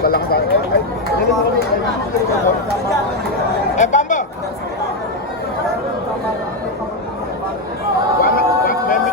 Dala ka sa akin. Bamba!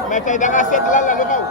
May tayo da nga set lang lang ikaw.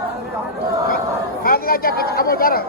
Hali na dyan, kita ka mo dara.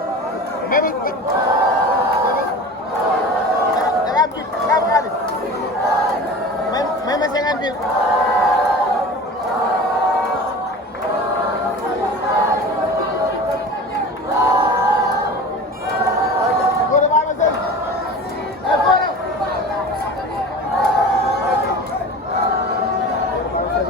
May masangan bil.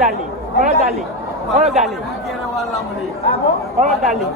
Dali, xoolal dali, xoolal dali, xoolal dali.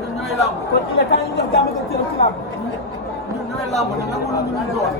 ñun ñooy làmb. kon il est temps ñu jox jàmm ak cër ci làmb. ñun ñooy làmb te nanguwuñu lu ñu doon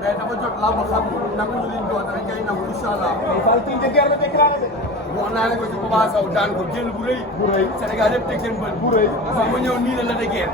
mais dafa jot làmb xam ni nanguwuñu li ñu doon dañ koy nangu incha allah. Fall tey de guerre ba déclaré de. wax naa ne ko ci Papa Sow daan ko jël bu rëy. bu rëy Sénégal yëpp teg seen bët. bu rëy waaw ma ñëw nii la de guerre.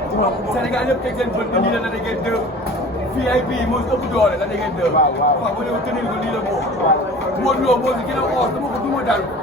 Sénégal yëpp teg seen bët ba nii la de guerre 2. VIP moo ëpp doole la de guerre 2. waaw ma ñëw tenir ko nii la boo. Modou Lo moo si gën a oor dama ko duma daan ko.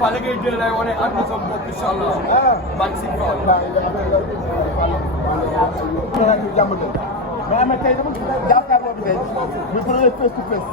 Balla Gaye 2 lay wane àdduna sa bopp incha allah. bàcc si kaw. mais am na tey dama jàkkaarloo bi tey muy premier face to face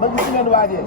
ba gis ngeen waajee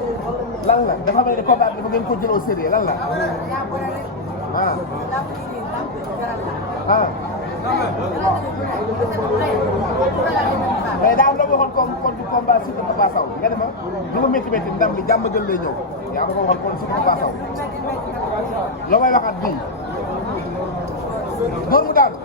lan la dafa mel ni combat bi dafa ngeen ko jël au sérieux lan la mais daa am la waxoon comme kon du combat surtout Papa Sow nga ne ma lu ma métti métti ndam li jàmm gën lay ñëw yaa ma ko waxoon kon surtout Papa Sow loo may waxaat bii door mu daanu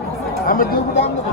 ama door mu daanu la